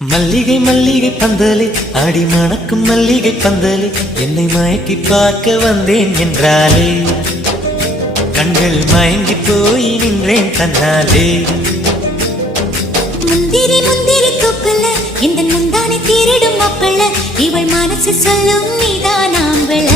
மல்லிகை மல்லிகை பந்தலே ஆடி மணக்கும் மல்லிகை பந்தலே என்னை மயக்கி பார்க்க வந்தேன் என்றாலே கண்கள் மயங்கி போய் நின்றேன் தன்னாலே. முந்திரி முந்திரி கொப்புல இந்த முந்தானை தீரிடும் மப்பள இவள் மனசு சொல்லும் நீதான் ஆம்பள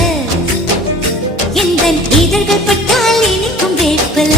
எந்த இதழ்கள் பட்டால் இனிக்கும் வேப்பல.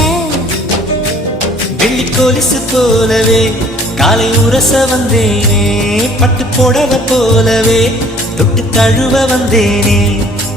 வெள்ளி கொலுசு போலவே காலை உரச வந்தேனே பட்டு புடவ போலவே தொட்டு தழுவ வந்தேனே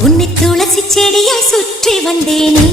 உன்னை துளசி செடியாய் சுற்றி வந்தேனே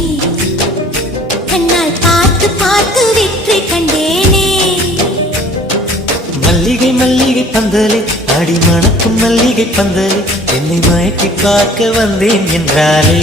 கண்ணால் பார்த்து பார்த்து வெற்றி கண்டேனே. மல்லிகை மல்லிகை பந்தலே ஆடி மணக்கும் மல்லிகை பந்தலே என்னை மயக்கி பார்க்க வந்தேன் என்றாலே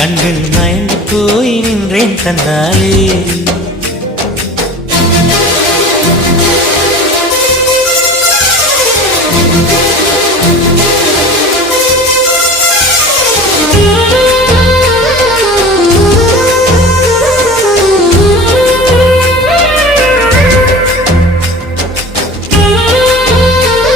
கண்கள் மயங்கி போய் நின்றேன் தன்னாலே.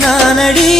நானடி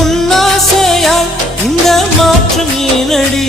உன்னாசையால் இந்த மாற்றம் ஏனடி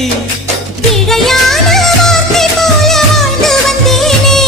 பிழையான வார்த்தை போல வாழ்ந்து வந்தேனே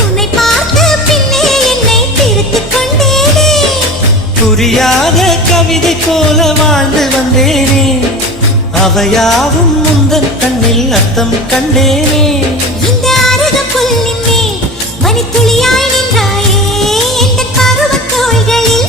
உன்னை பார்த்த பின்னே என்னை திருத்திக் கொண்டேனே. புரியாத கவிதை போல வாழ்ந்து வந்தேனே அவையாவும் முந்தன் கண்ணில் அர்த்தம் கண்டேனே. இந்த அருக புல்லின் மேல் மணித்துளியாய் நின்றாயே எந்த பருவத் தோள்களில்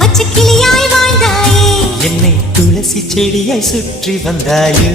பச்சை கிளியாய் வாழ்ந்தாயே என்னை துளசி செடியாய் சுற்றி வந்தாயோ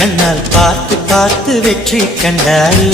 கண்ணால் பார்த்து பார்த்து வெற்றி கண்டாயோ.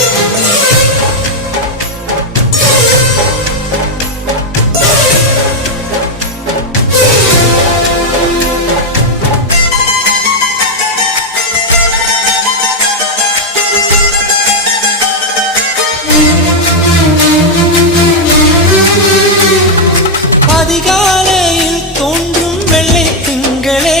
அதிகாலையில் தோன்றும் வெள்ளை திங்களே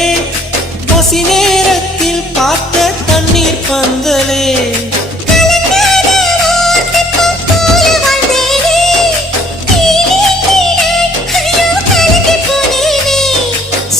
பசி நேரத்தில் பார்த்த தண்ணீர் பந்தலே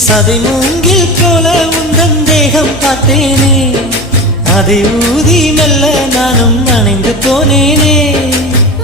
சதை மூங்கில் போல உந்தன் தேகம் பார்த்தேனே அதை ஊதி மெல்ல நானும் நனைந்து போனேனே.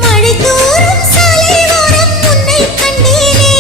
மழை தூரும் சாலை ஓரம் உன்னை கண்டேனே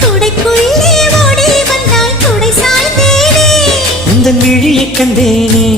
குடைக்குள்ளே ஓடி வந்தாய் குடை சாய்ந்தேனே. உந்தன் விழியை கண்டேனே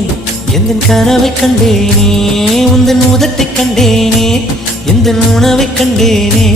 எந்தன் கனவை கண்டேனே உந்தன் உதட்டை கண்டேனே எந்தன் உணவை கண்டேனே.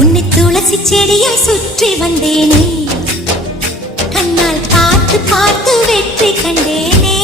உன்னை துளசி செடியாய் சுற்றி வந்தேனே கண்ணால் பார்த்து பார்த்து வெற்றி கண்டேனே.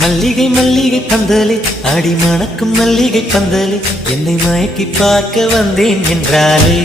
மல்லிகை மல்லிகை பந்தலே ஆடி மணக்கும் மல்லிகை பந்தலே என்னை மயக்கி பார்க்க வந்தேன் என்றாலே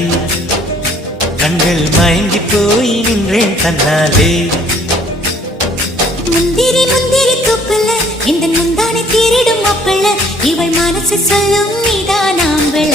கண்கள் மயங்கி போய் நின்றேன் தன்னாலே. முந்திரி முந்திரி கொப்புல இந்த முந்தானை தீரிடும் மப்பள இவள் மனசு சொல்லும் நீதான் ஆம்பள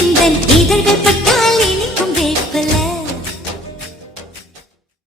எந்த இதழ்கள் பட்டால்